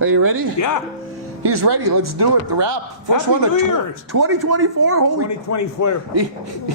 Are you ready? Yeah. He's ready. Let's do it. The wrap. First Happy one of New Year. 2024. Holy. 2024.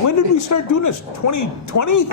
When did we start doing this? 2020?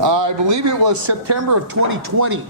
I believe it was September of 2020.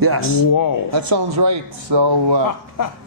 Yes. Whoa. That sounds right. So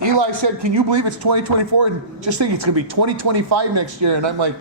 Eli said, "Can you believe it's 2024?" And just think it's going to be 2025 next year. And I'm like,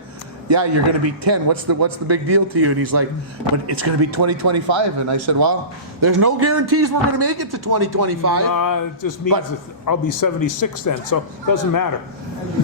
"Yeah, you're going to be 10. What's the big deal to you?" And he's like, "But it's going to be 2025." And I said, "Well, there's no guarantees we're going to make it to 2025." It just means that I'll be 76 then, so it doesn't matter.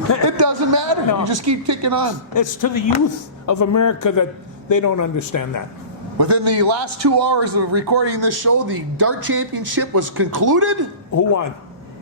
It doesn't matter. No. You just keep ticking on. It's to the youth of America that they don't understand that. Within the last 2 hours of recording this show, the Dart Championship was concluded. Who won?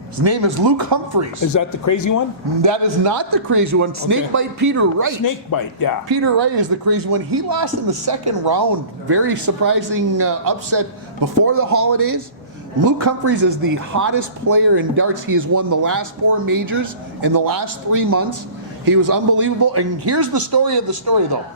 His name is Luke Humphreys. Is that the crazy one? That is not the crazy one. Snakebite Peter Wright. Snakebite, yeah. Peter Wright is the crazy one. He lost in the second round. Very surprising upset before the holidays. Luke Humphreys is the hottest player in darts. He has won the last 4 majors in the last 3 months. He was unbelievable. And here's the story of the story, though.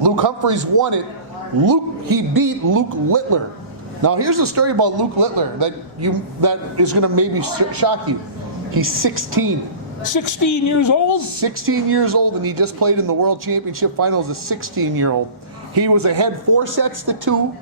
Luke Humphreys won it. He beat Luke Littler. Now here's the story about Luke Littler that is going to maybe shock you. He's 16. 16 years old? 16 years old, and he just played in the World Championship Finals as a 16-year-old. He was ahead 4-2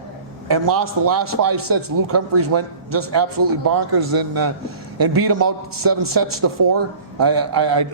and lost the last 5 sets. Luke Humphreys went just absolutely bonkers and beat him out 7-4. I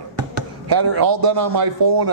had it all done on my phone.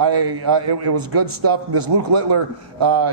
It was good stuff. This Luke Littler,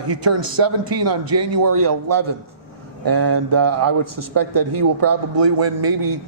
he turned 17 on January 11th, and I would suspect that he will probably win maybe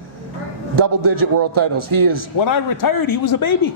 double-digit world titles. He is. When I retired, he was a baby.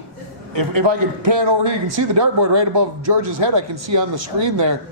If I could pan over here, you can see the dartboard right above George's head. I can see on the screen there.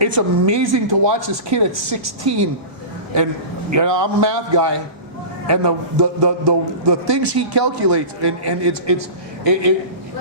It's amazing to watch this kid at 16, and I'm a math guy, and the things he calculates, and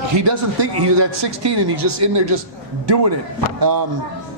he doesn't think he's at 16 and he's just in there just doing it.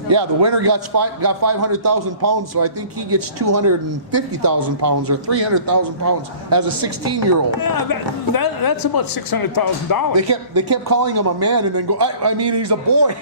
Yeah, the winner got 500,000 pounds, so I think he gets 250,000 pounds or 300,000 pounds as a 16-year-old. Yeah, that's about $600,000. They kept calling him a man and then go, I mean, he's a boy.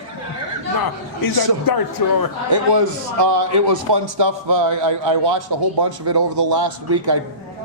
No, he's a dart thrower. It was fun stuff. I watched a whole bunch of it over the last week. I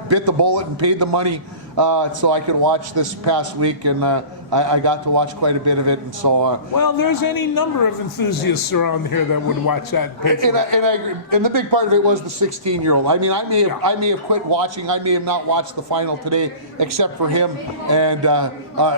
bit the bullet and paid the money so I could watch this past week, and I got to watch quite a bit of it. And so, well, there's any number of enthusiasts around here that would watch that. And I agree. And the big part of it was the 16-year-old. I mean, I may have quit watching. I may have not watched the final today, except for him. And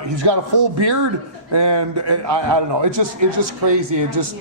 he's got a full beard, and I don't know. It's just crazy. It just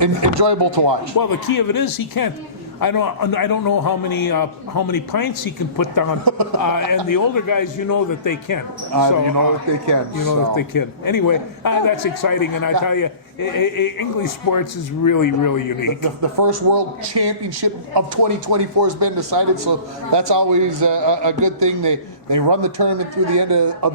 enjoyable to watch. Well, the key of it is he can't. I don't know how many pints he can put down, and the older guys, you know that they can. You know that they can. You know that they can. Anyway, that's exciting, and I tell you, English sports is really, really unique. The first World Championship of 2024 has been decided, so that's always a good thing. They run the tournament through the end of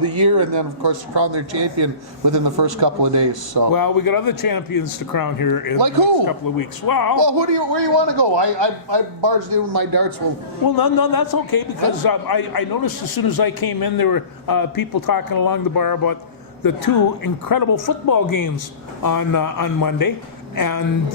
the year, and then of course crown their champion within the first couple of days. So. Well, we got other champions to crown here in the next couple of weeks. Well, where do you want to go? I barged in with my darts. Well, no, that's okay, because I noticed as soon as I came in, there were people talking along the bar about the 2 incredible football games on Monday, and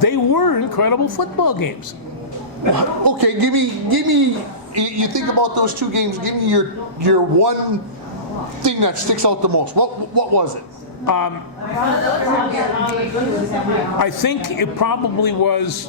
they were incredible football games. Okay, give me. You think about those 2 games. Give me your one thing that sticks out the most. What was it? I think it probably was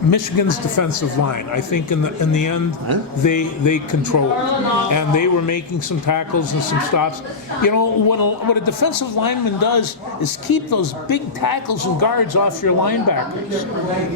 Michigan's defensive line. I think in the end they controlled, and they were making some tackles and some stops. You know what a defensive lineman does is keep those big tackles and guards off your linebackers,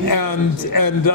and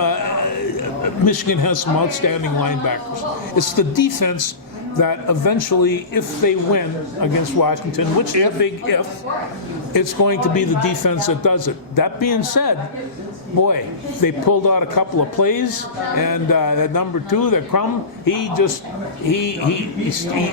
Michigan has some outstanding linebackers. It's the defense that eventually, if they win against Washington, which is a big if, it's going to be the defense that does it. That being said, boy, they pulled out a couple of plays, and that number 2, the Crum, he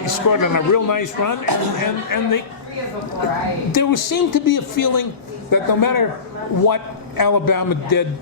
scored on a real nice run, and there seemed to be a feeling that no matter what Alabama did,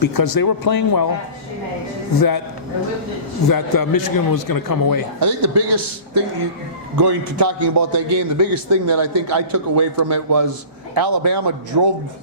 because they were playing well, that Michigan was going to come away. I think the biggest thing, going to talking about that game, the biggest thing that I think I took away from it was Alabama drove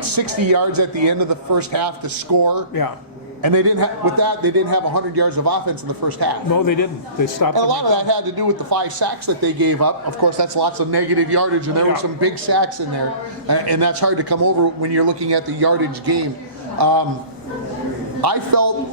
60 yards at the end of the first half to score. Yeah. And they didn't have, with that, they didn't have 100 yards of offense in the first half. No, they didn't. They stopped. And a lot of that had to do with the 5 sacks that they gave up. Of course, that's lots of negative yardage, and there were some big sacks in there. And that's hard to come over when you're looking at the yardage game. I felt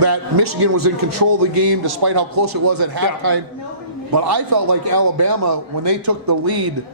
that Michigan was in control of the game despite how close it was at halftime. But I felt like Alabama, when they took the lead,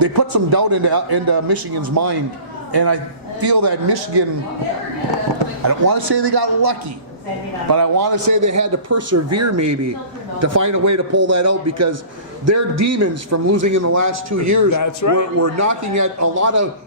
they put some doubt into Michigan's mind. And I feel that Michigan, I don't want to say they got lucky, but I want to say they had to persevere maybe to find a way to pull that out, because their demons from losing in the last 2 years were knocking at a lot of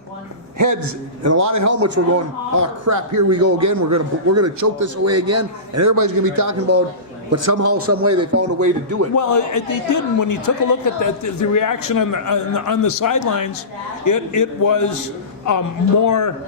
heads, and a lot of helmets were going, oh crap, here we go again, we're gonna choke this away again, and everybody's gonna be talking about, but somehow, some way, they found a way to do it. Well, they didn't. When you took a look at the reaction on the sidelines, it was more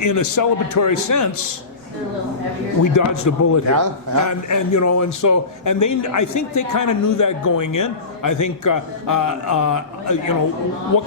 in a celebratory sense. We dodged a bullet here, and they. I think they kind of knew that going in. I think, what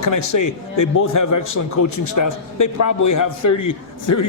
can I say? They both have excellent coaching staffs. They probably have 30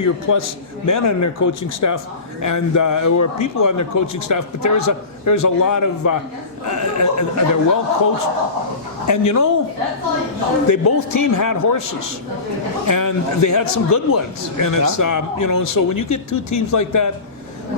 or plus men on their coaching staff, and or people on their coaching staff. But there's a lot of they're well coached, and they both team had horses, and they had some good ones, and it's so when you get two teams like that,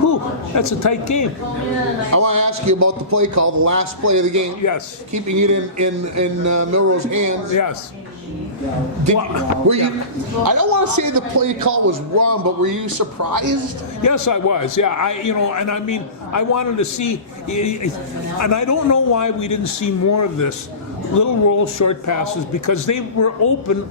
whew, that's a tight game. I want to ask you about the play call, the last play of the game. Yes. Keeping it in Milroe's hands. Yes. Were you? I don't want to say the play call was wrong, but were you surprised? Yes, I was. Yeah, I wanted to see, and I don't know why we didn't see more of this. Little roll short passes, because they were open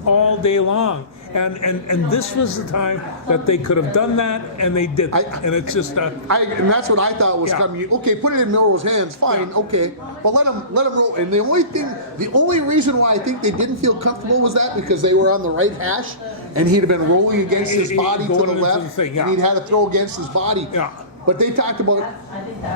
all day long, and this was the time that they could have done that, and they did. And it's just and that's what I thought was coming. Okay, put it in Milroe's hands, fine, okay, but let him roll. And the only reason why I think they didn't feel comfortable was that because they were on the right hash, and he'd have been rolling against his body to the left, and he'd had to throw against his body. Yeah. But they talked about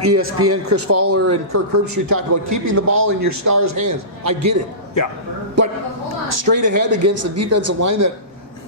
ESPN, Chris Fowler and Kirk Herbstreit talked about keeping the ball in your star's hands. I get it. Yeah. But straight ahead against a defensive line that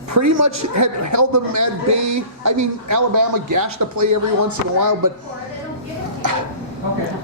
pretty much had held them at bay. I mean, Alabama gashed a play every once in a while, but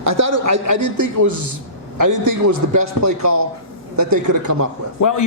I thought I didn't think it was the best play call that they could have come up with. Well,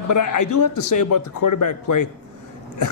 but I do have to say about the quarterback play,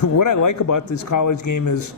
what I like about this college game is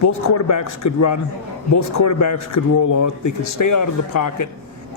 both quarterbacks could run, both quarterbacks could roll out, they could stay out of the pocket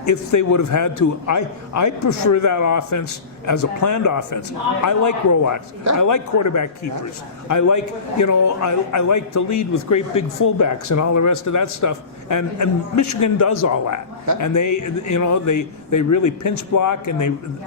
if they would have had to. I prefer that offense as a planned offense. I like rollouts. I like quarterback keepers. I like, I like to lead with great big fullbacks and all the rest of that stuff. And Michigan does all that. And they really pinch block, and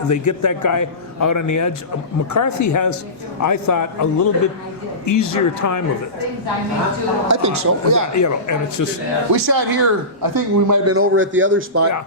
they get that guy out on the edge. McCarthy has, I thought, a little bit easier time of it. I think so. Yeah. And it's just, we sat here, I think we might have been over at the other spot. yeah.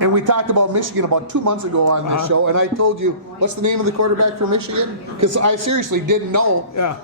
And we talked about Michigan about 2 months ago on this show, and I told you, what's the name of the quarterback for Michigan? Because I seriously didn't know. Yeah.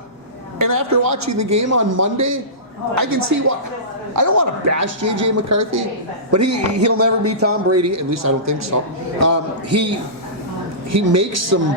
And after watching the game on Monday, I can see why. I don't want to bash J.J. McCarthy, but he'll never be Tom Brady. At least I don't think so. He makes some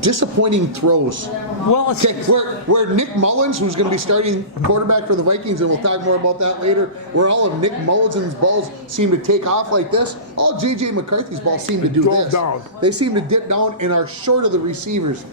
disappointing throws. Well, where Nick Mullins, who's going to be starting quarterback for the Vikings, and we'll talk more about that later, where all of Nick Mullins' balls seem to take off like this, all J.J. McCarthy's balls seem to do this. Down. They seem to dip down and are short of the receivers.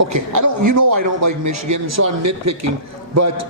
Okay, I don't like Michigan, and so I'm nitpicking, but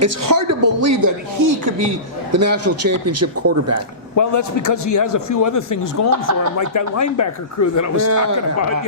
it's hard to believe that he could be the national championship quarterback. Well, that's because he has a few other things going for him, like that linebacker crew that I was talking about.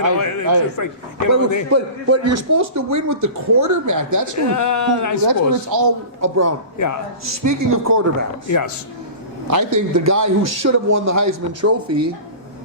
But you're supposed to win with the quarterback. That's when it's all about. Yeah. Speaking of quarterbacks, Yes. I think the guy who should have won the Heisman Trophy,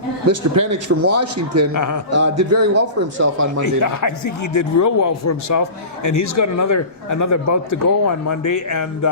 Mr. Penix from Washington, did very well for himself on Monday night. I think he did real well for himself, and he's got another bout to go on Monday. And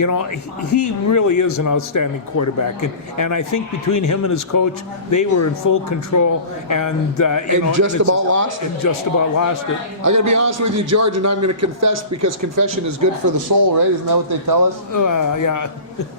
you know, he really is an outstanding quarterback, and I think between him and his coach, they were in full control, and just about lost it. And just about lost it. I got to be honest with you, George, and I'm going to confess because confession is good for the soul, right? Isn't that what they tell us? Yeah.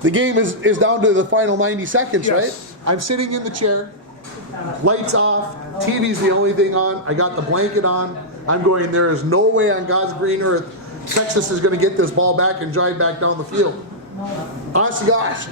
The game is down to the final 90 seconds, Yes. right? I'm sitting in the chair, lights off, TV's the only thing on. I got the blanket on. I'm going, there is no way on God's green earth Texas is going to get this ball back and drive back down the field. Honest to gosh,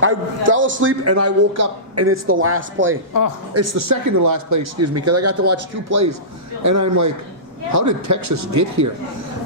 I fell asleep and I woke up and it's the last play. Oh. It's the second to last play, excuse me, because I got to watch 2 plays. And I'm like, how did Texas get here?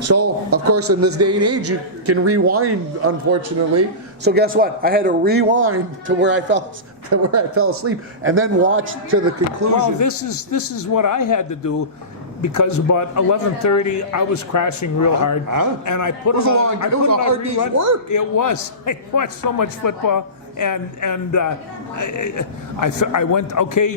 So, of course, in this day and age, you can rewind, unfortunately. So guess what? I had to rewind to where I fell asleep and then watch to the conclusion. Well, this is what I had to do. Because about 11:30, I was crashing real hard, and I put It was it a on. long- I it was put a hard day's rerun. work. It was. I watched so much football, and I went. Okay,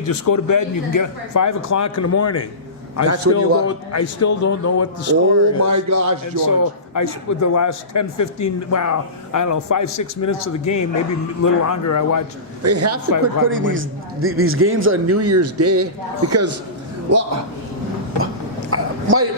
just go to bed, and you can get 5 o'clock in the morning. That's when you up. I still don't know what the score is. Oh my gosh, and George. so I spent the last 10, 15, well, I don't know, 5, 6 minutes of the game, maybe a little longer. I watched. They have to 5 quit o'clock in putting the morning. these games on New Year's Day because, well,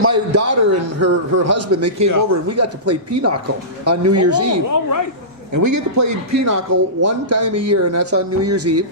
my daughter and her husband, they came over and we got to play pinochle on New Year's Eve. All right. And we get to play pinochle one time a year, and that's on New Year's Eve.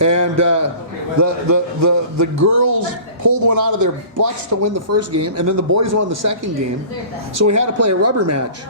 And the girls pulled one out of their butts to win the first game, and then the boys won the second game. So we had to play a rubber match.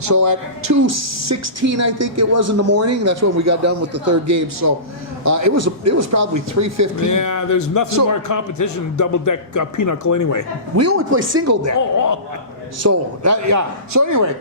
So at 2:16, I think it was in the morning, that's when we got done with the third game. So it was probably 3:15. Yeah, there's nothing more competition than double deck pinochle anyway. We only play single deck. Oh. So So anyway,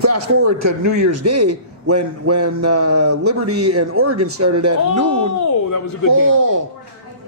fast forward to New Year's Day when Liberty and Oregon started at noon. Oh, that was a good game. Oh,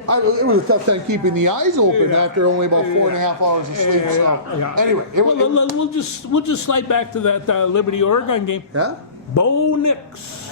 it was a tough time keeping the eyes open after only about 4.5 hours of sleep. So anyway, we'll just slide back to that Liberty Oregon game. Yeah. Bo Nix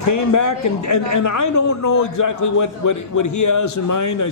came back, and I don't know exactly what he has in mind.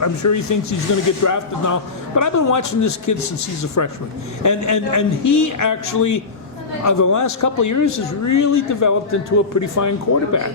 I'm sure he thinks he's going to get drafted now, but I've been watching this kid since he's a freshman, and he actually, the last couple of years, has really developed into a pretty fine quarterback.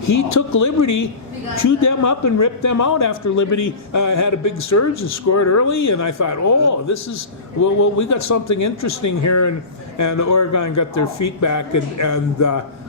He took Liberty, chewed them up and ripped them out after Liberty had a big surge and scored early, and I thought, this is, well, we got something interesting here, and Oregon got their feet back, and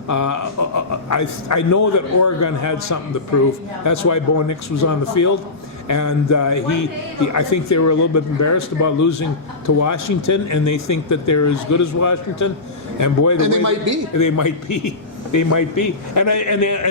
I know that Oregon had something to prove. That's why Bo Nix was on the field, and I think they were a little bit embarrassed about losing to Washington, and they think that they're as good as Washington, and boy, they might be. They might be. They might be. And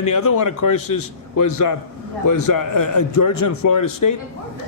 the other one, of course, was Georgia and Florida State.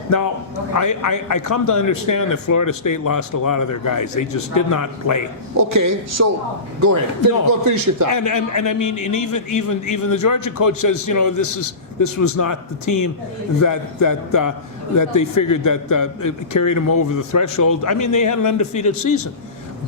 Now, I come to understand that Florida State lost a lot of their guys. They just did not play. Okay, so go ahead. Go finish your thought. And I mean, and even the Georgia coach says, this was not the team that they figured that carried them over the threshold. I mean, they had an undefeated season,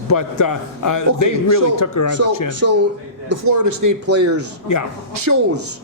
but they really took her on the chin. So the Florida State players chose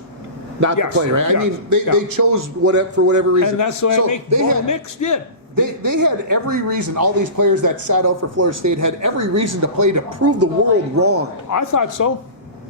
not to play, right? I mean, they chose for whatever reason. And that's what Bo Nix did. They had every reason, all these players that sat out for Florida State had every reason to play to prove the world wrong. I thought so.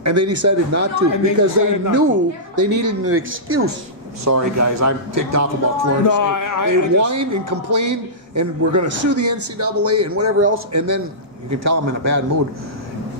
And they decided not to because they knew they needed an excuse. Sorry, guys, I'm ticked off about Florida State. They whined and complained, and we're going to sue the NCAA and whatever else, and then you can tell I'm in a bad mood.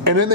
And then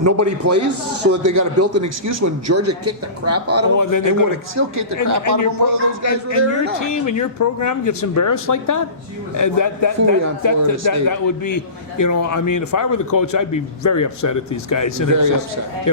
nobody plays, so that they got a built-in excuse when Georgia kicked the crap out of them, and would have still kicked the crap out of them. One of those guys were there. And your team and your program gets embarrassed like that, and that would be, I mean, if I were the coach, I'd be very upset at these guys. Very upset.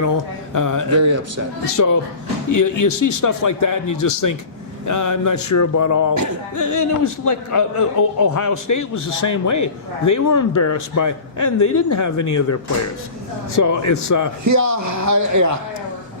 Very upset. So you see stuff like that, and you just think, I'm not sure about all. And it was like Ohio State was the same way. They were embarrassed and they didn't have any of their players. So it's yeah.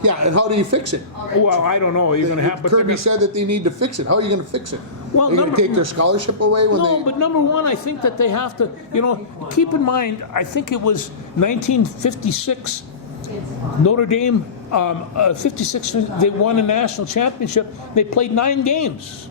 And how do you fix it? Well, I don't know. You're going to have. Kirby said that they need to fix it. How are you going to fix it? Well, are you going to take their scholarship away but number one, I think that they have to. Keep in mind. I think it was 1956. Notre Dame, 56. They won a national championship. They played 9 games.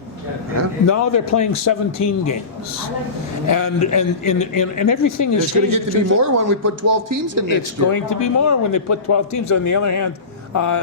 Now they're playing 17 games, and everything is It's going to changed. get to be more when we put 12 teams in next It's year. going to be more when they put 12 teams. On the other hand,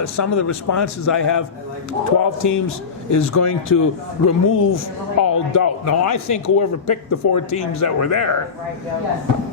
some of the responses I have, 12 teams is going to remove all doubt. Now, I think whoever picked the 4 teams that were there,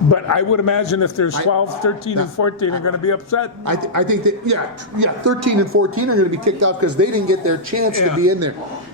but I would imagine if there's 12, 13, and 14 are going to be upset. I think that, yeah, 13 and 14 are going to be kicked off because they didn't get their chance to Yeah. be in there.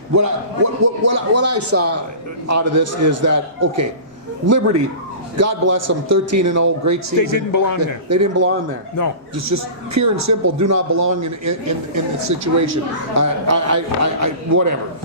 What I saw out of this is that, okay, Liberty, God bless them, 13-0, great season. They didn't belong there. They didn't belong there. No. Just pure and simple, do not belong in the situation. Whatever.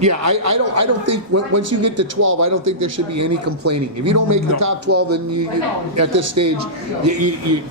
Yeah, I don't think once you get to 12, I don't think there should be any complaining. If you don't make the top 12, then you at this stage you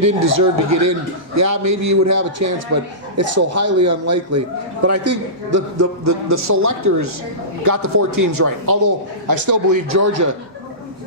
didn't deserve to get in. Yeah, maybe you would have a chance, but it's so highly unlikely. But I think the selectors got the 4 teams right. Although I still believe Georgia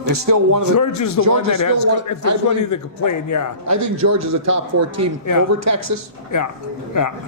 is still one of the. Georgia's the one that has. If there's I one believe- to complain, yeah. I think Georgia's a top 4 team Yeah. over Texas. Yeah.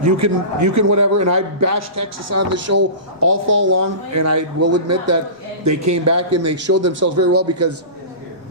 You can whatever, and I bashed Texas on the show all fall long, and I will admit that they came back and they showed themselves very well because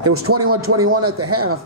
it was 21-21 at the half,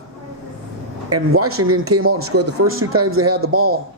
and Washington came out and scored the first 2 times they had the ball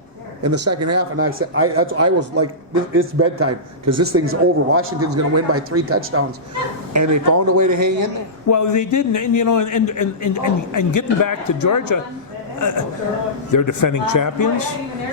in the second half, and I said I was like, it's bedtime because this thing's over. Washington's going to win by 3 touchdowns, and they found a way to hang in there. Well, they didn't, and you know, and getting back to Georgia, they're defending champions.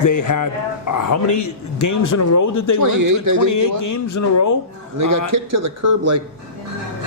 They had how many games in a row did they 28, I win? think 28 it was. games in a row. And they got kicked to the curb like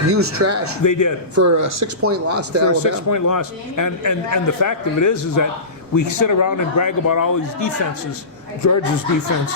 used trash. They did. For a 6-point loss to For a Alabama. 6-point loss, and the fact of it is that we sit around and brag about all these defenses. Georgia's defense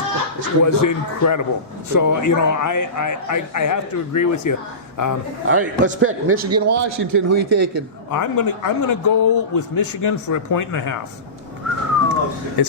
was incredible. So you know, I have to agree with you. All right, let's pick Michigan, Washington. Who are you taking? I'm gonna go with Michigan for 1.5 points.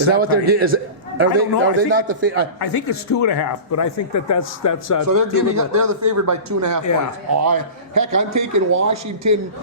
Is that what they're getting? I don't know. Are I they think- not the favorite? I think it's 2.5, but I think that's. So they're the favorite by 2.5 Yeah. points. Oh, heck, I'm taking Washington.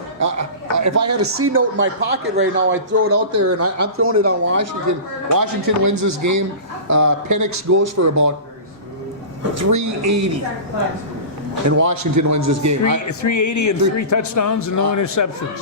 If I had a C note in my pocket right now, I'd throw it out there, and I'm throwing it on Washington. Washington wins this game. Penix goes for about 380, and Washington wins this game. 380 and 3 touchdowns and no interceptions.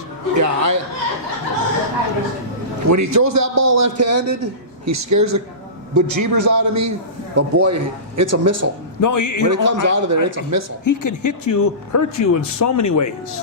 When he throws that ball left-handed, he scares the bejeebers out of me. But boy, it's a missile. No, When it comes out of there, it's a missile. He can hit you, hurt you in so many ways,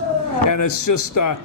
and it's just I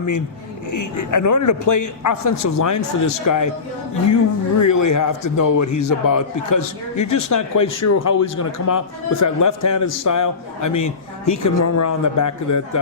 mean, in order to play offensive line for this guy, you really have to know what he's about because you're just not quite sure how he's going to come out with that left-handed style. I mean, he can run around the back of that,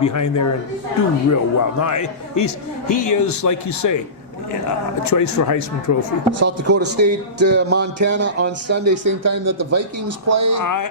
behind there and do real well. Now, he is, like you say, a choice for Heisman Trophy. South Dakota State, Montana on Sunday, same time that the Vikings play.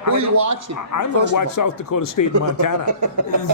Who are you watching? I'm going to watch South Dakota State and Montana.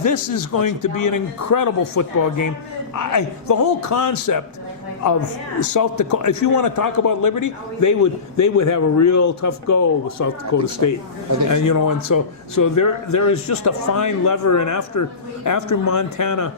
This is going to be an incredible football game. The whole concept of South Dakota, if you want to talk about Liberty, they would have a real tough go with South Dakota State. And you know, and so there is just a fine lever, and after Montana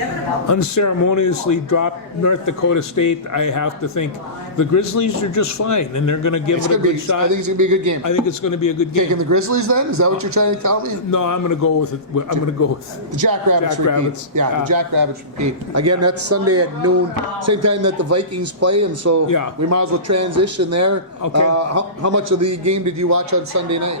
unceremoniously dropped North Dakota State, I have to think the Grizzlies are just fine, and they're going to give it a good shot. I think it's going to be a good game. I think it's going to be a good game. Taking the Grizzlies then? Is that what you're trying to tell me? No, I'm going to go with it. I'm going to go with The Jackrabbits repeat. Jackrabbits. Yeah, the Jackrabbits repeat. Again, that's Sunday at noon, same time that the Vikings play, and so Yeah. we might as well transition there. Okay. How much of the game did you watch on Sunday night?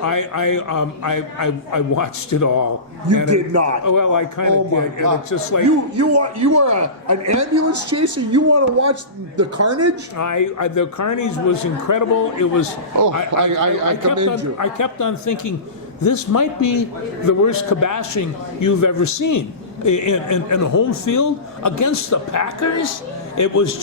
I watched it all. You And did not. Well, I kind of Oh my did, God. and it's just like you are an ambulance chaser. You want to watch the carnage? the carnage was incredible. It was. Oh, I commend you. I kept on thinking this might be the worst kibashing you've ever seen in a home field against the Packers. It was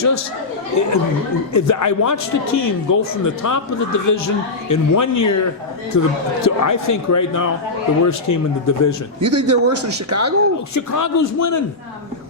just. I watched the team go from the top of the division in 1 year to I think right now the worst team in the division. You think they're worse than Chicago? Chicago's winning.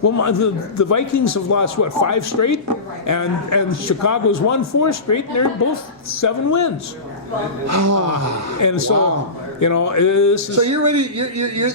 Well, the Vikings have lost 5 straight, and Chicago's won 4 straight, and they're both 7 wins. And so you know, this is. So you're ready?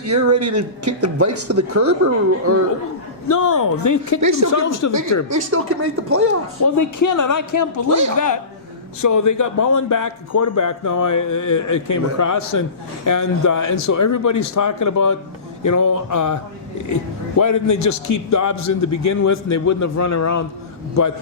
You're ready to kick the Vikes to the curb, or No, they kicked themselves to the curb. They still can make the playoffs. Well, they can, and I can't believe Playoff. that. So they got Mullen back, the quarterback. Now I came across, and so everybody's talking about, why didn't they just keep Dobbs in to begin with, and they wouldn't have run around. But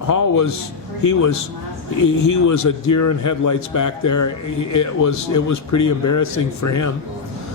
Hall was a deer in headlights back there. It was pretty embarrassing for him.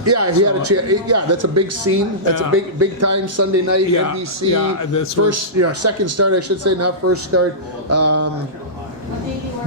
Yeah, he had a chance. Yeah, that's a big scene. That's a big time Sunday night, NBC. Yeah, first, second start, I should say, not first start.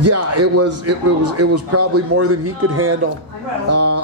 Yeah, it was probably more than he could handle.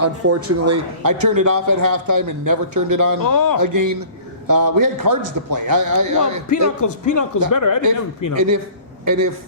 Unfortunately, I turned it off at halftime and never turned it on again. We had cards to play. Pinocchio's better. I didn't have a Pinocchio. And if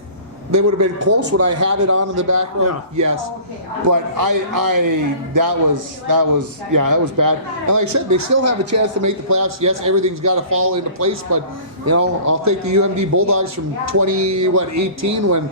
they would have been close when I had it on in the background, yes. But that was bad. And like I said, they still have a chance to make the playoffs. Yes, everything's got to fall into place, but I'll take the UMD Bulldogs from 2018 when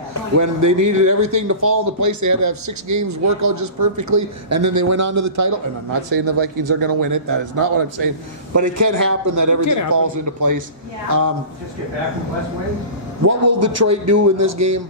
they needed everything to fall into place. They had to have 6 games work out just perfectly, and then they went on to the title. And I'm not saying the Vikings are going to win it. That is not what I'm saying. But it can happen that everything falls into place. What will Detroit do in this game?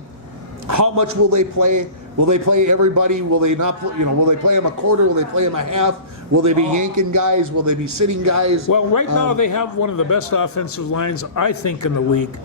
How much will they play? Will they play everybody? Will they not? Will they play them a quarter? Will they play them a half? Will they be yanking guys? Will they be sitting guys? Well, right now they have one of the best offensive lines, I think, in the league,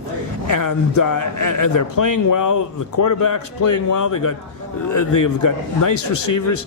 and they're playing well. The quarterback's playing well. They've got nice receivers,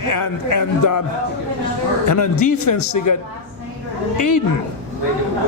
and on defense they got Aiden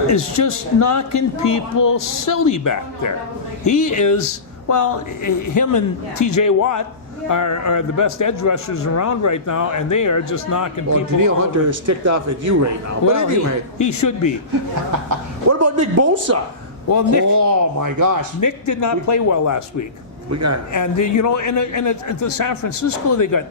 is just knocking people silly back there. He is. Well, him and T.J. Watt are the best edge rushers around right now, and they are just knocking people. Daniil Hunter is ticked off at you right now. Well, but anyway, he should be. What about Nick Bosa? Well, Nick. Oh my gosh, Nick did not play well last week. And at the San Francisco they got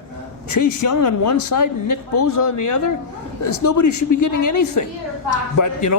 Chase Young on one side and Nick Bosa on the other. Nobody should be getting anything. But and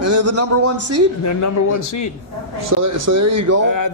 they're the number 1 seed. They're number 1 seed. So there you go. I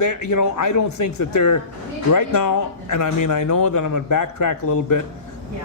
don't think that they're right now. And I know that I'm going to backtrack a little bit. The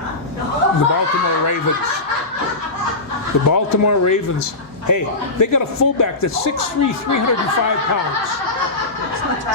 Baltimore Ravens. Hey, they got a fullback that's 6'3", 305 pounds.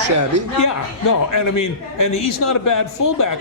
Shabby. Yeah, no, and he's not a bad fullback.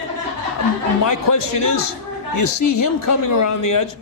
My question is, you see him coming around the edge,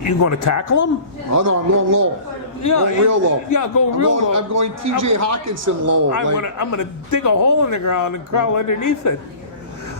you going to tackle him? Oh no, I'm going low. Yeah, going real low. Yeah, go real low. I'm going T.J. Hawkinson low. I'm gonna dig a hole in the ground and crawl underneath it.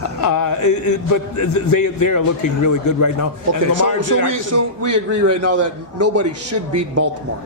But they are looking really good right now. Okay, and Lamar so we agree right now that nobody should beat Baltimore.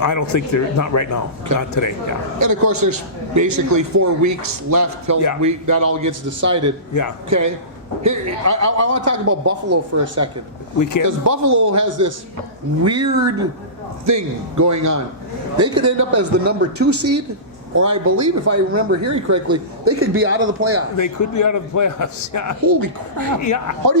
I don't think they're not right now, not today. Yeah. And of course, there's basically 4 weeks left till that all gets decided. Yeah. Okay. Here, I want to talk about Buffalo for a second. We can. Because Buffalo has this weird thing going on. They could end up as the number 2 seed, or I believe, if I remember hearing correctly, they could be out of the playoffs. They could be out of the playoffs. Yeah. Holy crap! Yeah. How do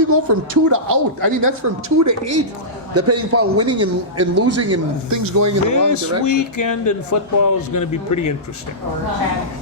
you go from 2 to out? That's from 2 to 8, depending upon winning and losing and things going in the wrong direction. This weekend in football is going to be pretty interesting,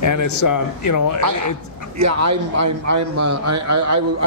and it's I'm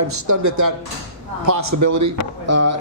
stunned at that possibility.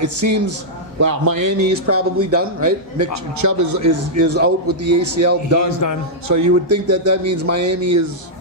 It seems. Wow, Miami is probably done, right? Nick Chubb is out with the ACL, done. He's done. So you would think that means Miami is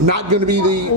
not going to be the.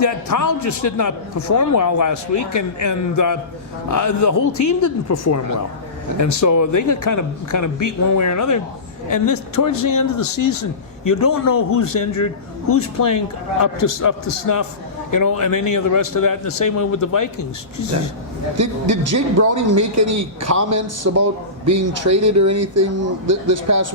That Tom just did not perform well last week, and the whole team didn't perform well, and so they got kind of beat one way or another. And towards the end of the season, you don't know who's injured, who's playing up to snuff. And any of the rest of that, in the same way with the Vikings. Jesus. Did Jake Browning make any comments about being traded or anything this past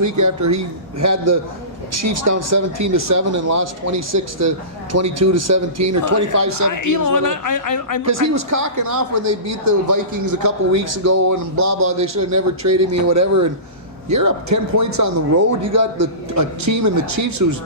week after he had the Chiefs down 17-7 and lost 26-22-17 or 25-17? Because he was cocking off when they beat the Vikings a couple weeks ago and blah blah. They should have never traded me or whatever. And you're up 10 points on the road. You got a team in the Chiefs who's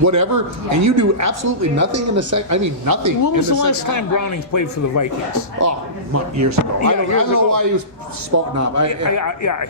whatever, and you do absolutely nothing in the second. Nothing. When was the last time Brownings played for the Vikings? Oh, years ago. Yeah, I don't know why he was spouting up.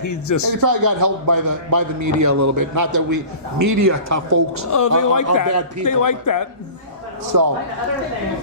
He just. And he probably got helped by the media a little bit. Not that we media tough folks. Oh, they like that. Bad people. They like that. So, right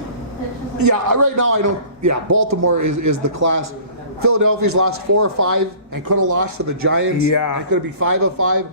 now I don't. Yeah, Baltimore is the class. Philadelphia's lost 4 or 5 and could have lost to the Giants. Yeah, it could be 5 of 5.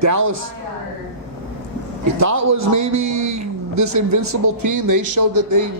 Dallas. you thought was maybe this invincible team. They showed that they.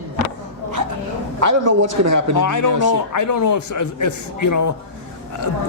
I don't know what's going to happen. In I don't know. I don't know if you know.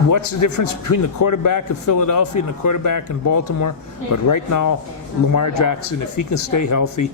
What's the difference between the quarterback of Philadelphia and the quarterback in Baltimore? But right now, Lamar Jackson, if he can stay healthy,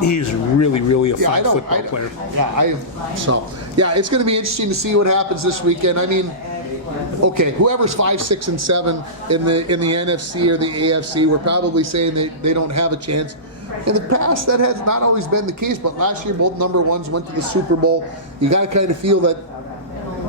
he's really, really a fine football player. Yeah, it's going to be interesting to see what happens this weekend. I mean, okay, whoever's 5, 6, and 7 in the NFC or the AFC, we're probably saying they don't have a chance. In the past, that has not always been the case, but last year both number ones went to the Super Bowl. You got to kind of feel that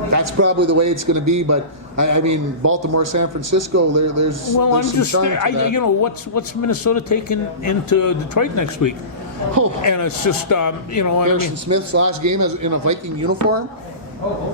that's probably the way it's going to be. But I mean, Baltimore, San Francisco, there's well, I'm some just charm to that. you know, what's Minnesota taking into Detroit next week? And it's just you know, Harrison Smith's last game as in a Viking uniform.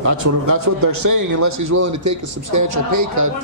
That's what they're saying, unless he's willing to take a substantial pay cut,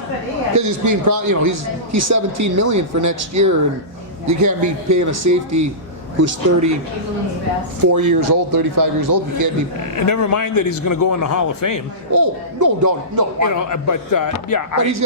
because he's being he's $17 million for next year, and you can't be paying a safety who's 34 years old, 35 years old. You can't be. And never mind that he's going to go in the Hall of Fame. Oh no! You know, but yeah. But he's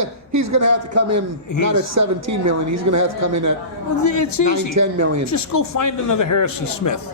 going to have to come in not at 17 million. He's going to have to come in at it's 9, easy. 10 million. Just go find another Harrison Smith.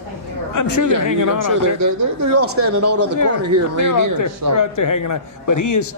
I'm sure they're hanging I'm on. Sure they're all standing out on the corner here in Rainier. They're out there hanging on. But he's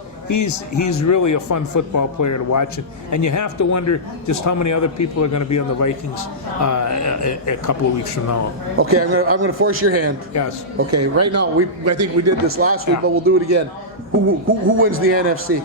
really a fun football player to watch, and you have to wonder just how many other people are going to be on the Vikings a couple of weeks from now. Okay, I'm going to force your hand. Yes. Okay, right now I think we did this last week, but we'll do it again. Who wins the NFC?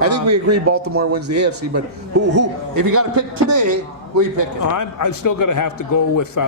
I think we agree Baltimore wins the AFC, but who? If you got to pick today, who are you picking? I'm still going to have to go with.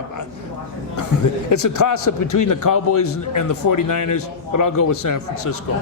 It's a toss-up between the Cowboys and the 49ers, but I'll go with San Francisco.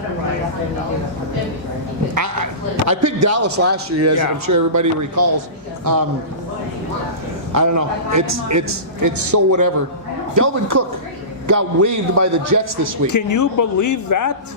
I picked Dallas last year, as I'm sure everybody recalls. I don't know. It's so whatever. Delvin Cook got waived by the Jets this week. Can you believe that?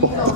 Well,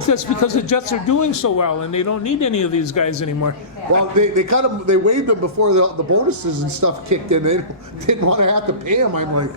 that's because the Jets are doing so well, and they don't need any of these guys anymore. Well, they waived him before the bonuses and stuff kicked in. They didn't want to have to pay him. I'm like,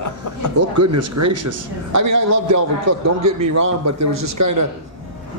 oh goodness gracious. I mean, I love Delvin Cook. Don't get me wrong, but there was just kind of,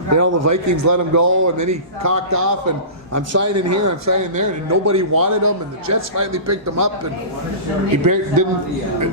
the Vikings let him go, and then he cocked off, and I'm signing here, I'm signing there, and nobody wanted him, and the Jets finally picked him up, and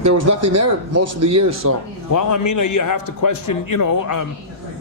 there was nothing there most of the year. So. Well, I mean, you have to question, you know.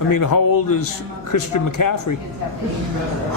I mean, how old is Christian McCaffrey?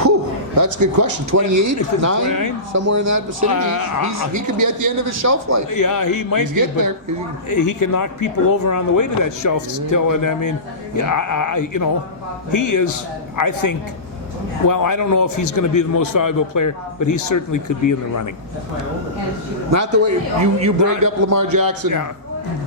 Whew, that's a good question. 28, 9, somewhere in that vicinity. He could be at the end of his shelf life. Yeah, he might be. But he can knock people over on the way to that shelf still. And I mean, you know, he is. I think. Well, I don't know if he's going to be the most valuable player, but he certainly could be in the running. Not the way you bring up Lamar Jackson. Yeah.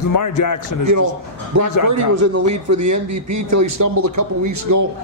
Lamar Jackson is. You know, Brock Purdy was in the lead for the MVP until he stumbled a couple weeks ago.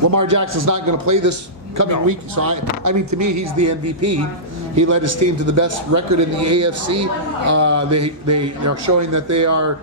Lamar Jackson's not going to play this coming week, so I mean, to me, he's the MVP. He led his team to the best record in the AFC. They are showing that they are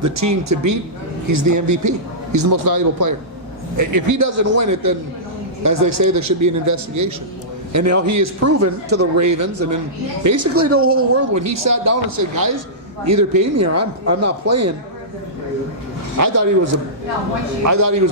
the team to beat. He's the MVP. He's the most valuable player. If he doesn't win it, then, as they say, there should be an investigation. And now he has proven to the Ravens and then basically the whole world when he sat down and said, guys, either pay me or I'm not playing. I thought he was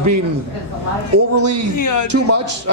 being overly too much.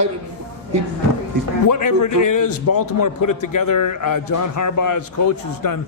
Whatever it is, Baltimore put it together. John Harbaugh, as coach, has done.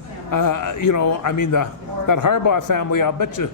You know, I mean, that Harbaugh family. I'll bet you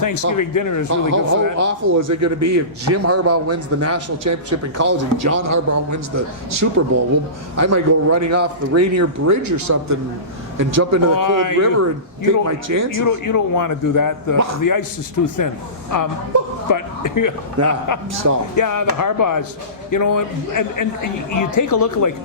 Thanksgiving dinner is really good for that. How awful is it going to be if Jim Harbaugh wins the national championship in college and John Harbaugh wins the Super Bowl? Well, I might go running off the Rainier Bridge or something and jump into the cold river and take my chances. You don't want to do that. The ice is too thin. But stop. Yeah, the Harbaughs. You know, and you take a look at, like,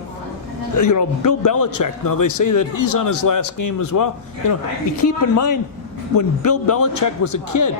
you know, Bill Belichick. Now they say that he's on his last game as well. You know, you keep in mind when Bill Belichick was a kid,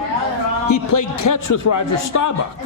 he played catch with Roger Staubach.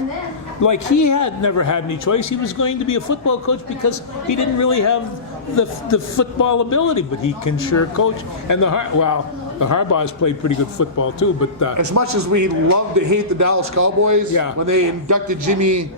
Like, he had never had any choice. He was going to be a football coach because he didn't really have the football ability, but he can sure coach. And the Harbaughs played pretty good football too. But as much as we love to hate the Dallas Cowboys, when they inducted Jimmy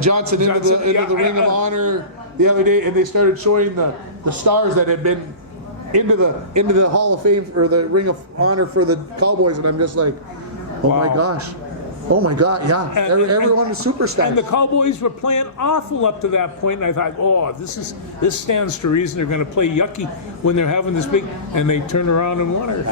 Johnson into the Ring of Honor the other day, and they started showing the stars that had been into the Hall of Fame or the Ring of Honor for the Cowboys, and I'm just like, oh my gosh. Oh my God, yeah. Everyone is superstars. And the Cowboys were playing awful up to that point, and I thought, oh, this stands to reason they're going to play yucky when they're having this big, and they turned around and won it.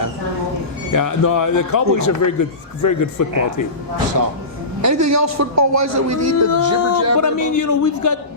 Yeah, no, the Cowboys are very good football team. So, anything else football-wise that we need to jibber-jabber? But I mean, we've got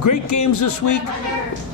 great games this week.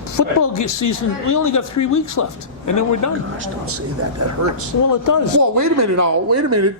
Football season, we only got 3 weeks left, and then we're done. Gosh, don't say that. That hurts. Well, it does. Well, wait a minute now. Wait a minute.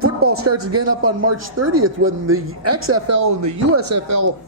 Football starts again up on March 30th when the XFL and the USFL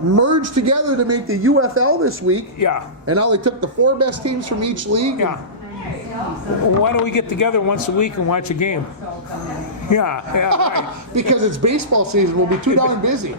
merged together to make the UFL this week. Yeah. And now they took the 4 best teams from each league. Yeah. Why don't we get together once a week and watch a game? Yeah, right. Because it's baseball season. We'll be too darn busy.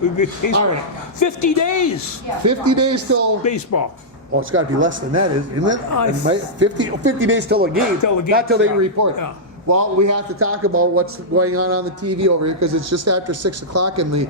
All right. 50 days. 50 days till Baseball. Oh, it's got to be less than that, isn't it? It's- It might- 50 days till a game. Till the game, Not till they yeah. report. Yeah. Well, we have to talk about what's going on the TV over here because it's just after 6 o'clock in the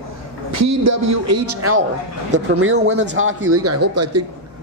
PWHL, the Premier Women's Hockey League. I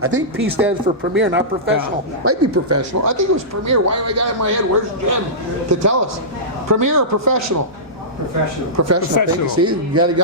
think P stands for Premier, not Professional. Yeah. Might be Professional. I think it was Premier. Why do I got it in my head? Where's Jen to tell us? Premier or Professional? Professional. Thank you. See, you got to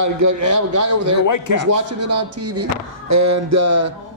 have a guy over there The White who's Caps. watching it on TV. And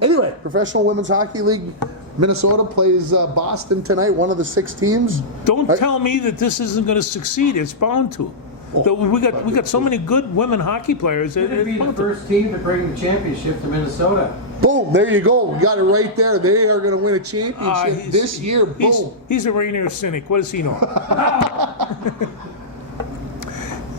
anyway, Professional Women's Hockey League. Minnesota plays Boston tonight, one of the 6 teams. Don't tell me that this isn't going to succeed. It's bound to. We got so many good women hockey players. They're going to be the first team to bring the championship to Minnesota. Boom, there you go. We got it right there. They are going to win a championship this year. Boom. He's a Rainier cynic. What does he know?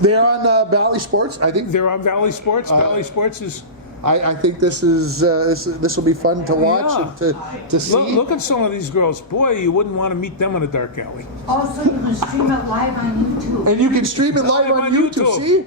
They're on Valley Sports. I think They're on Valley Sports. Valley Sports is. I think this will be fun to watch and to see. Look at some of these girls. Boy, you wouldn't want to meet them in a dark alley. Also, you can stream it live on YouTube. And you can stream it live on YouTube. See,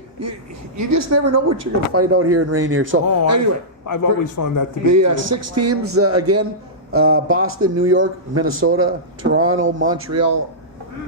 you just never know what you're going to find out here in Rainier. So anyway, I've always found that to be. the 6 teams again: Boston, New York, Minnesota, Toronto, Montreal,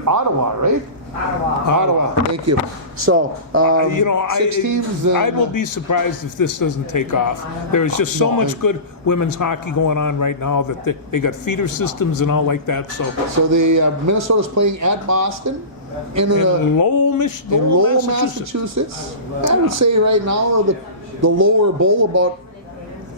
Ottawa. Right? Ottawa. Thank you. So 6 teams. I will be surprised if this doesn't take off. There is just so much good women's hockey going on right now that they got feeder systems and all like that. So the Minnesota's playing at Boston in Lowell, Lowell, Massachusetts. I would say right now the lower bowl about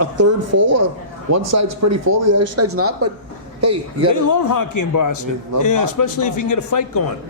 a third full. One side's pretty full, the other side's not. But hey, they love hockey in Boston. Yeah, hockey. especially if you can get a fight going.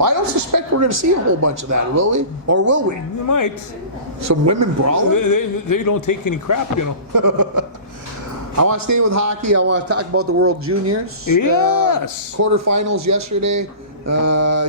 I don't suspect we're going to see a whole bunch of that, will we? Or will we? You might. Some women brawling. They don't take any crap, I want to stay with hockey. I want to talk about the World Juniors. Yes. Quarterfinals yesterday.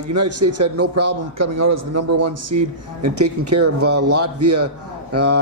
United States had no problem coming out as the #1 seed and taking care of Latvia.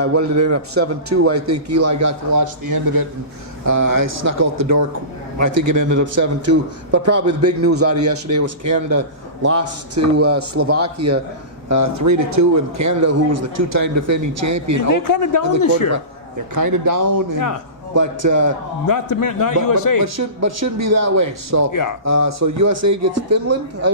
What did it end up? 7-2. I think Eli got to watch the end of it. And, I snuck out the door. I think it ended up 7-2. But probably the big news out of yesterday was Canada lost to Slovakia 3-2, and Canada, who was the 2-time defending champion, They're kind of down this year. They're kind of down, and, Yeah. but Not USA. but shouldn't be that way. So Yeah. so USA gets Finland, I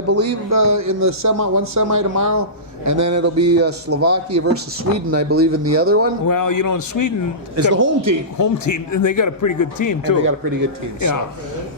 believe, in the one semi tomorrow, and then it'll be Slovakia versus Sweden, I believe, in the other one. Well, in Sweden It's the home team. Home team, and they got a pretty good team too. And they got a pretty good team. Yeah.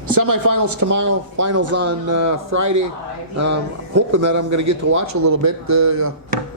So. Semifinals tomorrow, finals on Friday. Hoping that I'm going to get to watch a little bit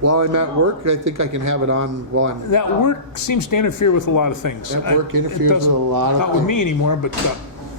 while I'm at work. I think I can have it on while I'm. That work seems to interfere with a lot of things. That work interferes It doesn't- with a lot of Not with things. me anymore, but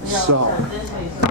So,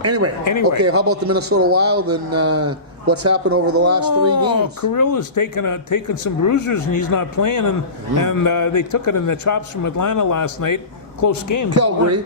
anyway, okay. How about the Minnesota Wild and what's happened over the last 3 games? Kirill has taken some bruisers and he's not playing, and they took it in the chops from Atlanta last night. Close game. Calgary.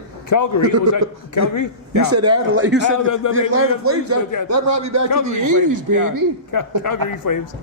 Was that Calgary? You said Adelaide. You said the the Atlanta Flames. That brought me back Calgary to the 80s, Flames, baby. yeah. Calgary Flames.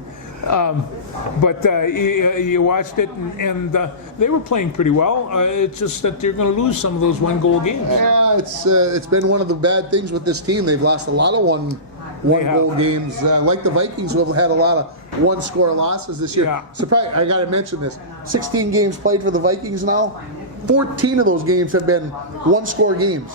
But you watched it, and they were playing pretty well. It's just that they're going to lose some of those 1-goal games. Yeah, it's been one of the bad things with this team. They've lost a lot of one-goal games, like the Vikings, who have had a lot of one-score losses this year. Yeah. Surprise! I got to mention this: 16 games played for the Vikings now. 14 of those games have been one-score games,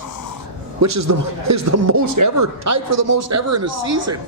which is the most ever, tied for the most ever in a season.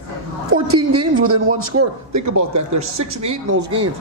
14 games within one score. Think about that. They're 6-8 in those games.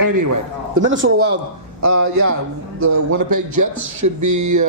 Anyway, the Minnesota Wild, the Winnipeg Jets should be.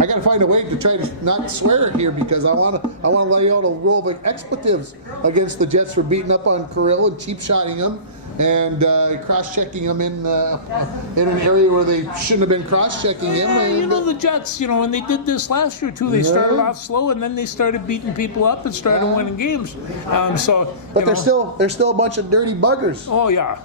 I got to find a way to try to not swear here because I want to lay out a roll of expletives against the Jets for beating up on Kirill and cheap shotting him and cross-checking him in an area where they shouldn't have been cross-checking him. Yeah, And, the Jets, when they did this last year too, they started off slow and then they started beating people up and started winning games. but they're still a bunch of dirty buggers. Oh yeah,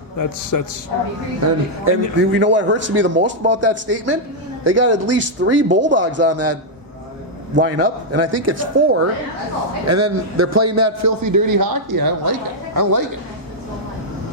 that's. And you know what hurts me the most about that statement? They got at least 3 Bulldogs on that lineup, and I think it's 4. And then they're playing that filthy, dirty hockey. I don't like it.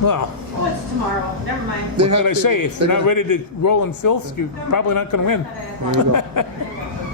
Well, Oh, it's tomorrow. Never mind. what can I say? If you're not ready to roll in filth, you're probably not going to win.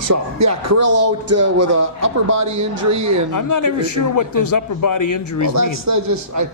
So yeah, Kirill out with a upper body injury, and I'm not ever sure what those upper body injuries Well, mean. that's just I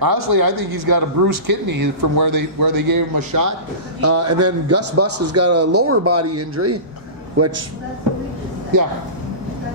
honestly I think he's got a bruised kidney from where they gave him a shot, and then Gus Bus has got a lower body injury, which yeah.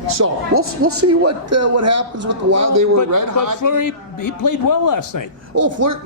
So we'll see what happens with the Wild. They were red But hot. Fleury, he played well last night. Oh, Flirt.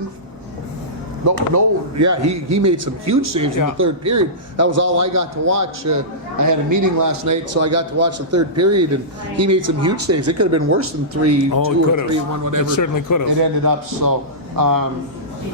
No, yeah, he made some huge saves in the third period. That was all I got to watch. I had a meeting last night, so I got to watch the third period, and he made some huge saves. It could have been worse than 3-2 or 3-1, whatever. It certainly could have. It ended up. So,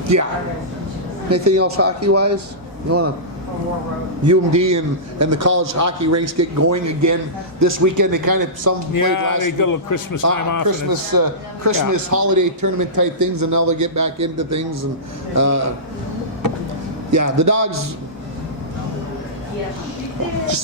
yeah. Anything else hockey-wise? You want to? UMD and the college hockey ranks get going again this weekend. They kind of played last they got a little Christmas time off. Christmas holiday tournament type things, and now they get back into things. And the Dogs. It's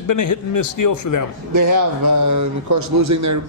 been a hit and miss deal for them. They have, of course, losing their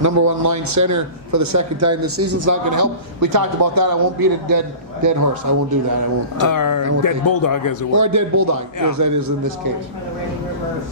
number 1 line center for the second time this season's not going to help. We talked about that. I won't beat a dead horse. I won't do that. I won't Dead bulldog, as it were. Or a dead bulldog, as that is in this case.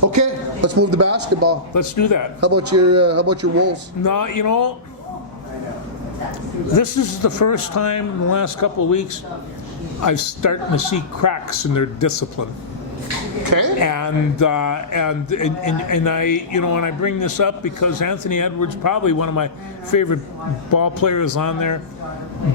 Okay, let's move to basketball. Let's do that. How about your Wolves? No, this is the first time in the last couple of weeks I'm starting to see cracks in their discipline. Okay. And I, and I bring this up because Anthony Edwards, probably one of my favorite ball players on there,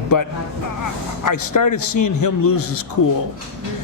but I started seeing him lose his cool.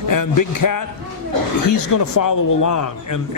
And Big Cat, he's going to follow along, and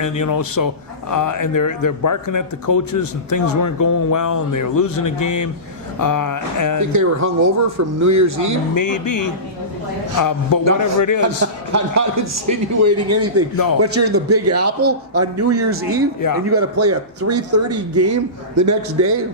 they're barking at the coaches, and things weren't going well, and they were losing a game. I think they were hung over from New Year's Eve. Maybe. But whatever it is. I'm not insinuating anything. No. But you're in the Big Apple on New Year's Eve, and you got to play a 3:30 game the next day.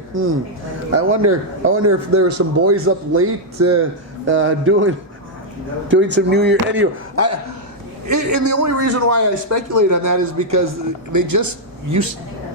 I wonder if there were some boys up late doing some New Year. Anyway, and the only reason why I speculate on that is because they just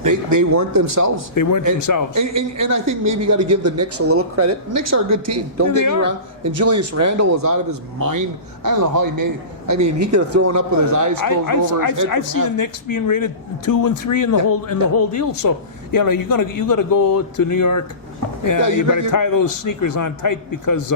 They weren't themselves. They weren't themselves. And I think maybe you got to give the Knicks a little credit. The Knicks are a good team. Don't get me wrong. And Julius Randle was out of his mind. I don't know how he made it. I mean, he could have thrown up with his eyes closed over his head. I've seen the Knicks being rated 2 and 3 in the whole deal. So you gotta go to New York. You better tie those sneakers on tight because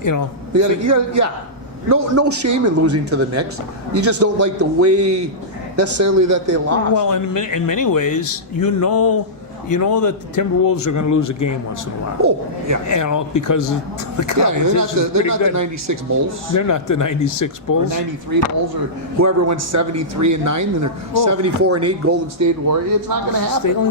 You gotta. No shame in losing to the Knicks. You just don't like the way necessarily that they lost. Well, in many ways, you know that the Timberwolves are going to lose a game once in a while. Oh, yeah. Because the competition they're not the 96 Bulls. They're not the 96 Bulls. Or 93 Bulls, or whoever went 73-9, and they're 74-8 Golden State Warriors. It's not going to happen. They only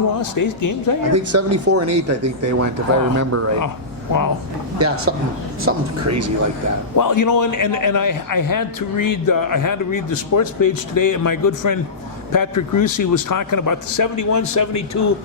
lost 8 games that year? I think 74-8. I think they went, if I remember right. Oh, wow. Yeah, something crazy like that. Well, and I had to read the sports page today, and my good friend Patrick Rusi was talking about the 71-72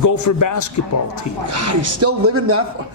Gopher basketball team. God, he's still living that.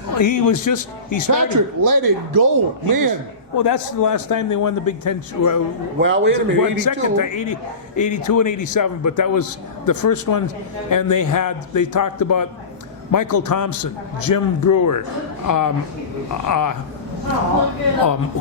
Patrick, let it go, man. Well, that's the last time they won the Big Ten. Well, wait a minute, 82. Second to 82 and 87, but that was the first one, and they talked about Michael Thompson, Jim Brewer,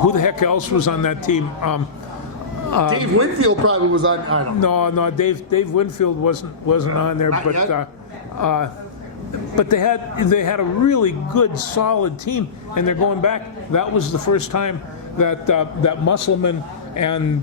who the heck else was on that team? Dave Winfield probably was on. I don't know. No, Dave Winfield wasn't on there, but they had a really good, solid team, and they're going back. That was the first time that Musselman and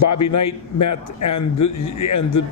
Bobby Knight met, and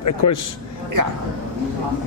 of course. Yeah.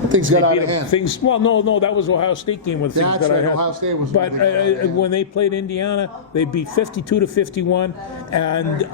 Things got out of hand. No, that was Ohio State game with things That's that right. I had. Ohio State was. But when they played Indiana, they beat 52-51, and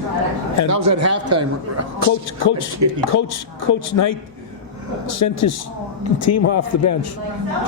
That was at halftime. Coach Knight sent his team off the bench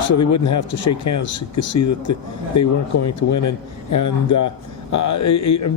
so they wouldn't have to shake hands. You could see that they weren't going to win, and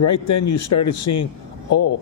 right then you started seeing, oh,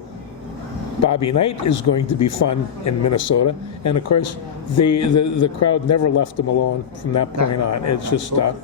Bobby Knight is going to be fun in Minnesota, and of course the crowd never left him alone from that point on. It's just so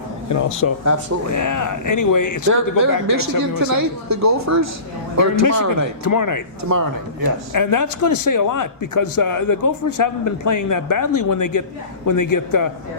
Absolutely. yeah. Anyway, it's They're good to go back in to Michigan 71. tonight, the Gophers? They're Or in tomorrow Michigan night? tomorrow night. Tomorrow night, yes. And that's going to say a lot because the Gophers haven't been playing that badly when they get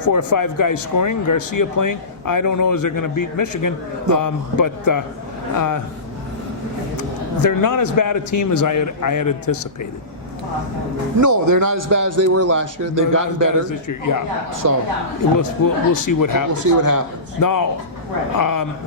4 or 5 guys scoring. Garcia playing. I don't know if they're going to beat Michigan, but they're not as bad a team as I had anticipated. No, they're not as bad as they were last year. They've gotten Not as bad better. as this year, yeah. So We'll see what we'll happens. see what happens. Now,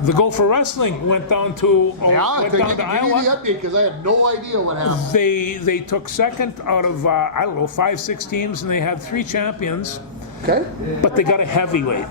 the Gopher Wrestling went down to Yeah, give me the Iowa. update because I have no idea what happened. They took second out of 5-6 teams, and they had 3 champions. Okay. But they got a heavyweight,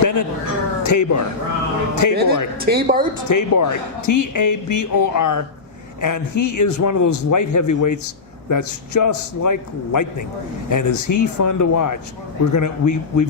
Bennett Tabor, Tabart. Tabor, and he is one of those light heavyweights that's just like lightning. And is he fun to watch? We've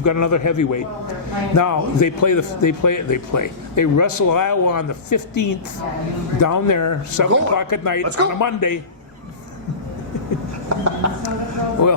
got another heavyweight. Now they wrestle Iowa on the 15th down there, 7 o'clock at night Let's go. on a Monday. Well,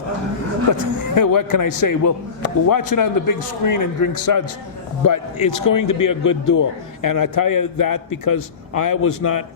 but what can I say? We'll watch it on the big screen and drink suds, but it's going to be a good duel. And I tell you that because Iowa's not,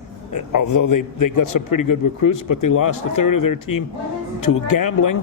although they got some pretty good recruits, but they lost a third of their team to gambling,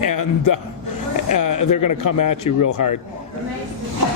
and they're going to come at you real hard.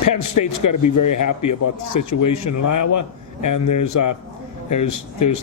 Penn State's got to be very happy about the situation in Iowa, and there's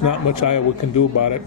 not much Iowa can do about it.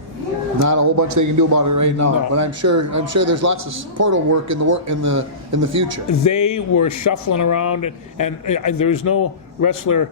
Not a whole bunch they can do about it right now, No. but I'm sure there's lots of portal work in the future. They were shuffling around, and there's no wrestler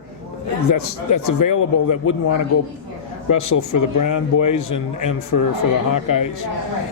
that's available that wouldn't want to go wrestle for the Brand boys and for the Hawkeyes.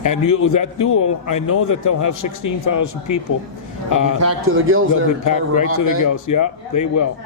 And that duel, I know that they'll have 16,000 people. Packed to the gills there. They'll be packed Carver right to the Hawkeye. gills. Yeah, they will.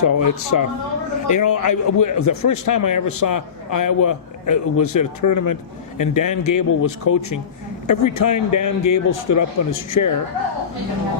So it's, the first time I ever saw Iowa was at a tournament, and Dan Gable was coaching. Every time Dan Gable stood up on his chair,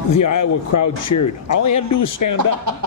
the Iowa crowd cheered. All he had to do was stand up.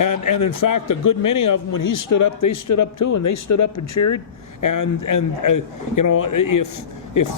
And in fact, a good many of them, when he stood up, they stood up too, and they stood up and cheered. And if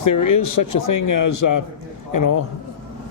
there is such a thing as a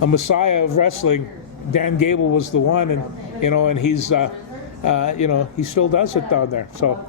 messiah of wrestling, Dan Gable was the one, and he's he still does it down there. So.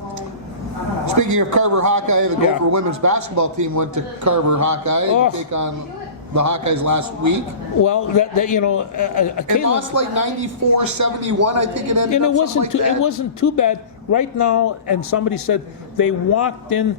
Speaking of Carver Hawkeye, the Yeah. Gopher women's basketball team went to Carver Hawkeye Oh. to take on the Hawkeyes last week. Well, And Caitlin, lost like 94-71, I think it ended and up. it wasn't something like that. it wasn't too bad right now. And somebody said they walked into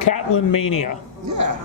Catlin Mania, Yeah.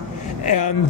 and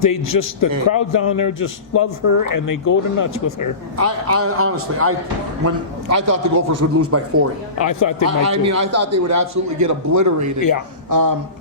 they just, the crowd down there just love her, and they go to nuts with her. I honestly, when I thought the Gophers would lose by 40. I thought they might. I too. mean, I thought they would absolutely get obliterated. Yeah.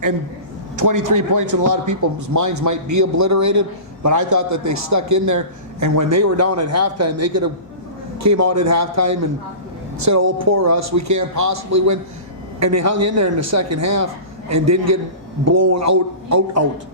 And 23 points in a lot of people's minds might be obliterated, but I thought that they stuck in there. And when they were down at halftime, they could have came out at halftime and said, "Oh, poor us, we can't possibly win." And they hung in there in the second half and didn't get blown out.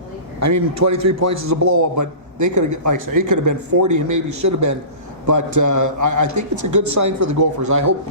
I mean, 23 points is a blowout, but they could have, like I said, it could have been 40 and maybe should have been. But I think it's a good sign for the Gophers. I hope,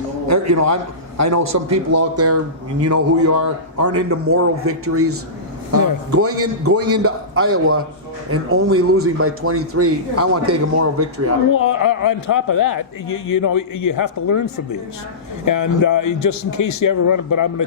I know some people out there, and you know who you are, aren't into moral victories. Going into Iowa and only losing by 23, I want to take a moral victory out of it. Well, on top of that, you have to learn from these, and just in case you ever run it. But I'm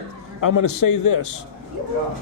gonna say this: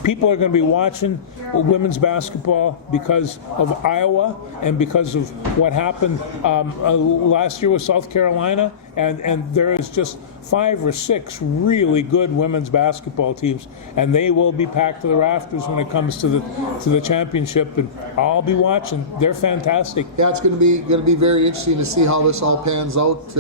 people are going to be watching women's basketball because of Iowa and because of what happened last year with South Carolina, and there is just 5 or 6 really good women's basketball teams, and they will be packed to the rafters when it comes to the championship, and I'll be watching. They're fantastic. Yeah, it's going to be very interesting to see how this all pans out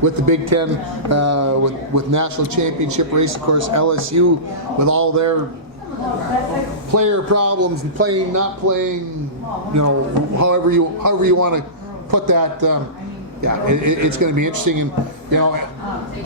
with the Big Ten, with national championship race. Of course, LSU with all their player problems and playing, not playing, however you want to put that. Yeah, it's going to be interesting. And,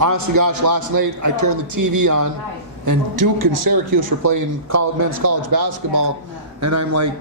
honestly, gosh, last night I turned the TV on and Duke and Syracuse were playing men's college basketball. And I'm like,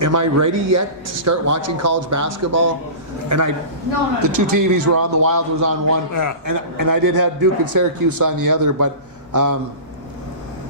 am I ready yet to start watching college basketball? And the two TVs were on, the Wild was on one. Yeah. And I did have Duke and Syracuse on the other. But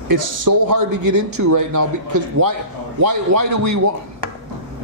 it's so hard to get into right now because why do we want,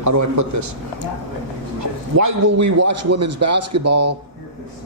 how do I put this? Why will we watch women's basketball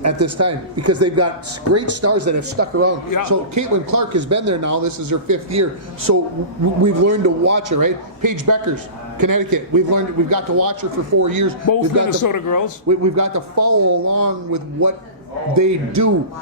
at this time? Because they've got great stars that have stuck around. Yeah. So Caitlin Clark has been there now. This is her 5th year. So we've learned to watch her, right? Paige Beckers, Connecticut. We've got to watch her for 4 years. Both Minnesota girls. We've got to follow along with what they do.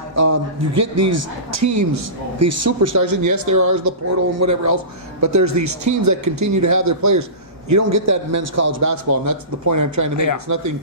You get these teams, these superstars, and yes, there are the portal and whatever else, but there's these teams that continue to have their players. You don't get that in men's college basketball, and that's the point I'm trying to make. Yeah. It's nothing,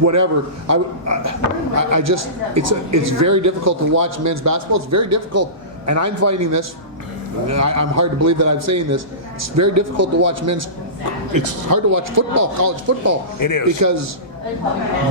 whatever. I just, it's very difficult to watch men's basketball. It's very difficult, and I'm finding this. I'm hard to believe that I'm saying this. It's very difficult to watch men's. It's hard to watch football, college football. It is because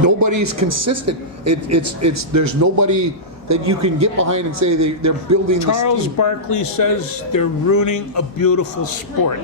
nobody's consistent. It's there's nobody that you can get behind and say they're building Charles this team. Barkley says they're ruining a beautiful sport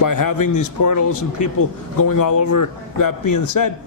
by having these portals and people going all over. That being said,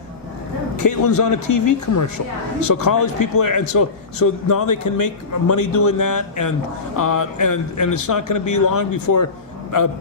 Caitlin's on a TV commercial, so college people are, and so now they can make money doing that, and it's not going to be long before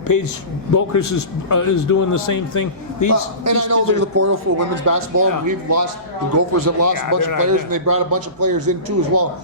Paige Bokers is doing the same thing. And I know there's a portal for women's basketball. Yeah. We've lost, the Gophers have lost a bunch of players, and they brought a bunch of players in too as well.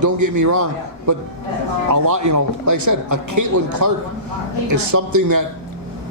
Don't get me wrong, but a lot, like I said, a Caitlin Clark is something that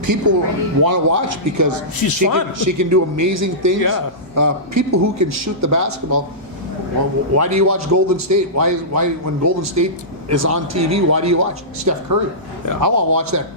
people want to watch because She's fun. She can do amazing things. Yeah. People who can shoot the basketball. Well, why do you watch Golden State? Why when Golden State is on TV, why do you watch Steph Curry? Yeah. I want to watch that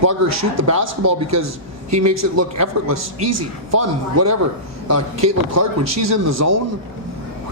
bugger shoot the basketball because he makes it look effortless, easy, fun, whatever. Caitlin Clark, when she's in the zone.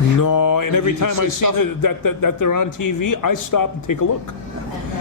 No, and every You time see I see stuff- that they're on TV, I stop and take a look,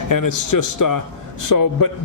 and it's just so. But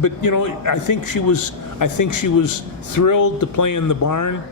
I think she was thrilled to play in the barn,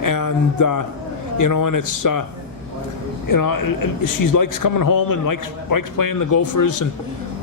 and and it's she likes coming home and likes playing the Gophers, and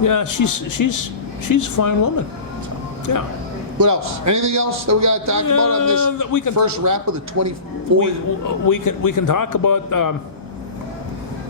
yeah, she's a fine woman. Yeah. What else? Anything else that we got to talk about on this we can- first wrap of the 24th? We can talk about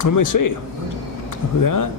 let me see that.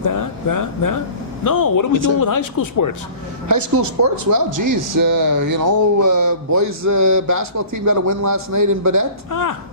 No, what are we doing with high school sports? High school sports? Well, geez, boys basketball team got a win last night in Badette.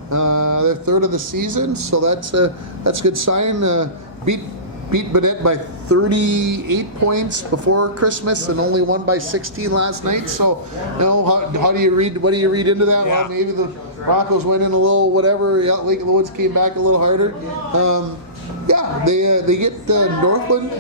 Their 3rd of the season, so that's a good sign. Beat Badette by 38 points before Christmas and only won by 16 last night. So, how do you read? What do you read into that? Yeah. Well, maybe the Broncos went in a little whatever. Yeah, Lake of the Woods came back a little harder. They get Northland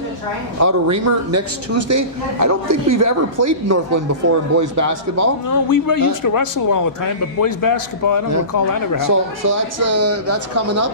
out of Reamer next Tuesday. I don't think we've ever played Northland before in boys basketball. No, we used to wrestle all the time, but boys basketball, I don't recall that ever happening. So that's coming up.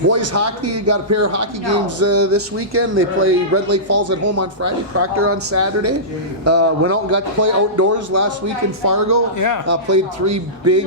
Boys hockey got a pair of hockey games this weekend. They play Red Lake Falls at home on Friday, Proctor on Saturday. Went out and got to play outdoors last week in Fargo. Yeah. Played 3 big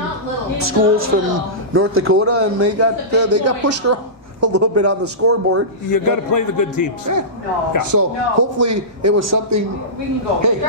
schools from North Dakota, and they got pushed around a little bit on the scoreboard. You got to play the good teams. Yeah. So hopefully it was something. Hey,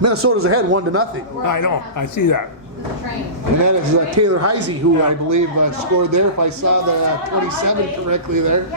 Minnesota's ahead 1-0. I know. I see that. And that is Taylor Heisey, who I believe scored there, if I saw the 27 correctly there.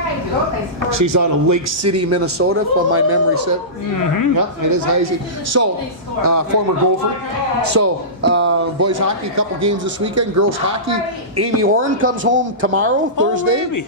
She's out of Lake City, Minnesota, if my memory serves. Yeah, it is Heisey. So, former Gopher. So, boys hockey, a couple games this weekend. Girls hockey. Amy Orrin comes home tomorrow, Thursday, maybe.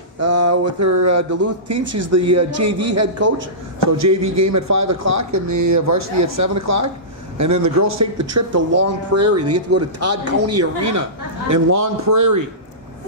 with her Duluth team. She's the JV head coach. So, JV game at 5 o'clock and the varsity at 7 o'clock. And then the girls take the trip to Long Prairie. They get to go to Todd Coney Arena in Long Prairie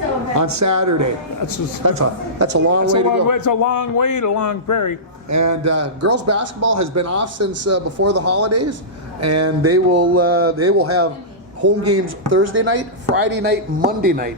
on Saturday. That's a long way to go. It's a long way to Long Prairie. And girls basketball has been off since before the holidays, and they will have home games Thursday night, Friday night, Monday night.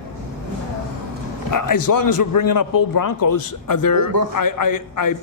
As long as we're bringing up old Broncos, I met a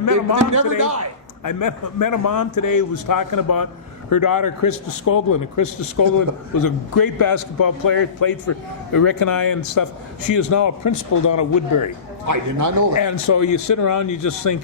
They mom never today. die. I met a mom today who was talking about her daughter, Krista Skoglund. And Krista Skoglund was a great basketball player, played for Rick and I and stuff. She is now a principal down at Woodbury. I did not know that. And so you sit around, you just think,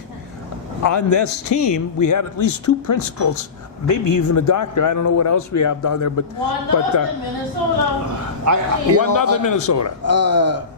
on this team, we had at least 2 principals, maybe even a doctor. I don't know what else we have down there, but One nothing Minnesota. You one know, nothing Minnesota.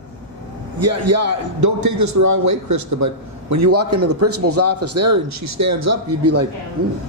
Yeah, don't take this the wrong way, Krista, but when you walk into the principal's office there and she stands up, you'd be like, ooh,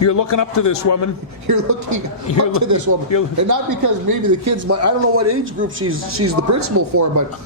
You're looking up to this woman. you're looking up to this woman. And not because maybe the kids might, I don't know what age group she's the principal for, but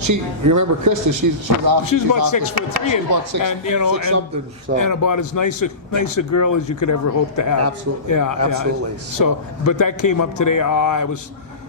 you remember Krista, she's off. She's about off 6'3", she's about six, and you know, six something. So. and about as nice a girl as you could ever hope to have. Absolutely. Yeah, Absolutely. Yeah. So, but that came up today.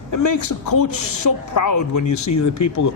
It makes a coach so proud when you see the people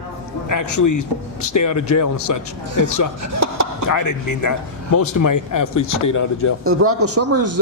actually stay out of jail and such. It's I didn't mean that. Most of my athletes stayed out of jail. The Bronco Swimmers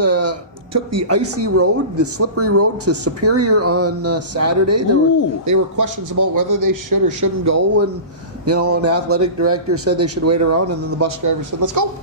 took the icy road, the slippery road, to Superior on Saturday. There were questions about whether they should or shouldn't go, and an athletic director said they should wait around, and then the bus driver said, "Let's go,"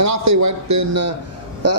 and off they went. And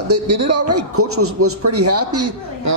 they did all right. Coach was pretty happy.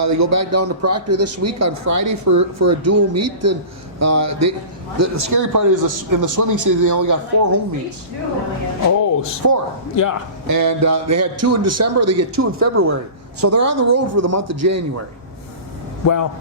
They go back down to Proctor this week on Friday for a dual meet, and the scary part is in the swimming season they only got 4 home meets. Oh, 4. yeah. And they had 2 in December. They get 2 in February. So they're on the road for the month of January. Well,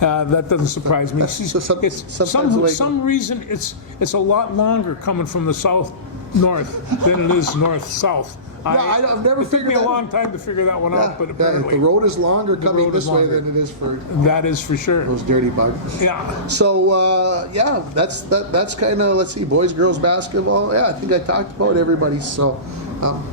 that doesn't surprise me. Some reason it's a lot longer coming from the south north than it is north south. I've never It took figured me a that long time to figure that one out, but the apparently road is longer coming road is this way longer. than it is for that is for sure. those dirty bugs. Yeah. So that's kind of, let's see, boys, girls basketball. Yeah, I think I talked about everybody. So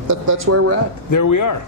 that's where we're at. There we are.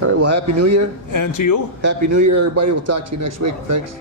All right. Well, Happy New Year. And to you. Happy New Year, everybody. We'll talk to you next week. Thanks.